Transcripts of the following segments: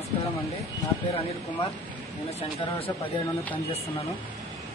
నమస్కారం అండి. నా పేరు అనిల్ కుమార్. నేను శంకరవర్ష 17 నుండి పనిచేస్తున్నాను.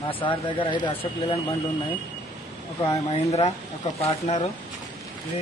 మా సార్ దగ్గర 5 అశోక్ లేలాండ్ బండ్లు ఉన్నాయి. ఒక మహీంద్రా, ఒక పార్ట్నరు. ఇది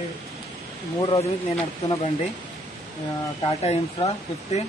3 రోజుల నుంచి నేను నడుపుతున్న బండి టాటా ఇన్ఫ్రా 50.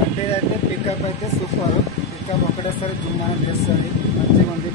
బండి అయితే పికప్ అయితే సూపర్. పికప్ ఒకటేసారి జుమ్మానం చేస్తుంది, మంచిగా ఉంది.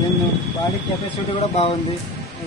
దీని బాడీ కెపాసిటీ కూడా బాగుంది.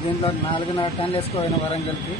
దీంట్లో 4.5 టన్నులు వేసుకోవాలి వరంగల్కి,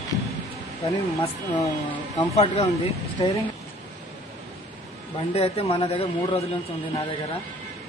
కానీ మస్త్ కంఫర్ట్గా ఉంది. స్టైరింగ్ బండి అయితే మన దగ్గర 3 రోజుల నుంచి ఉంది. నా దగ్గర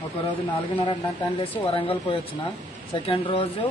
ఒక రోజు 4.5 టన్నులు వేసి వరంగల్ పోయి వచ్చిన, సెకండ్ రోజు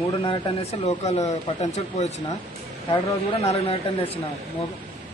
3.5 టన్నులు వేసి లోకల్ పట్టణచోటు పోయి వచ్చిన, థర్డ్ రోజు కూడా 4.5 టన్నులు వేసిన.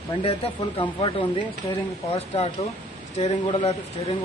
బండి అయితే ఫుల్ కంఫర్ట్ ఉంది. స్టైరింగ్ పవర్ స్టార్ట్, స్టైరింగ్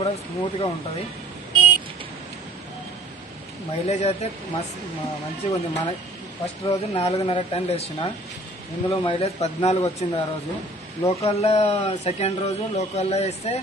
కూడా స్మూత్గా ఉంటుంది. మైలేజ్ అయితే మంచిగా ఉంది. మన ఫస్ట్ రోజు 4.5 టన్నులు వేసిన, ఇందులో మైలేజ్ 14 వచ్చింది. ఆ రోజు లోకల్లో సెకండ్ రోజు లోకల్లో వేస్తే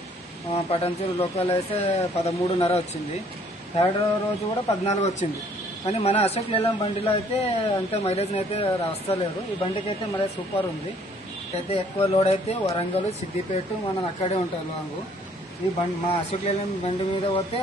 పటంచూరు లోకల్లో వేస్తే 13.5 వచ్చింది. థర్డ్ రోజు కూడా 14 వచ్చింది. కానీ మన అశోక్ లేలాండ్ బండిలో అయితే అంత మైలేజ్ అయితే వస్తలేదు. ఈ బండికి అయితే మైలేజ్ సూపర్ ఉంది. అయితే ఎక్కువ లోడ్ అయితే వరంగల్, సిద్దిపేట మనం అక్కడే ఉంటుంది లాంగ్. ఈ బండి మా అశోక్ లేలాండ్ బండి మీద పోతే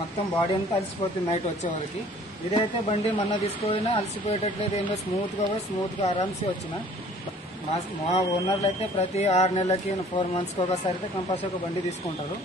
మొత్తం బాడీ అంతా అలసిపోతుంది నైట్ వచ్చేవారికి. ఇదైతే బండి మొన్న తీసుకుపోయినా అలసిపోయేటట్లేదు, ఏమో స్మూత్గా ఆరామ్సే వచ్చిన. మా ఓనర్లు అయితే ప్రతి 6 నెలలకి 4 మంత్స్కి ఒకసారి అయితే కంపల్సరీ ఒక బండి తీసుకుంటారు.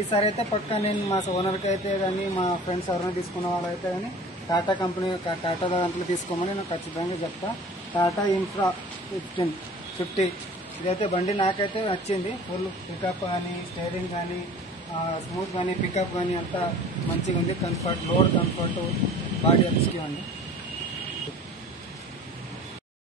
ఈసారి అయితే పక్కా నేను మా ఓనర్కి అయితే కానీ మా ఫ్రెండ్స్ ఎవరైనా తీసుకున్న వాళ్ళు అయితే కానీ టాటా కంపెనీ టాటా దాంట్లో తీసుకోమని నేను ఖచ్చితంగా చెప్తా. టాటా ఇన్ఫ్రా 50 ఇదైతే బండి నాకైతే నచ్చింది. ఫుల్ పికప్ కానీ, స్టైరింగ్ కానీ, స్మూత్ కానీ, పికప్ కానీ అంతా మంచిగా ఉంది. కంఫర్ట్, లోడ్ కంఫర్ట్, బాడీ అతికి ఉంది.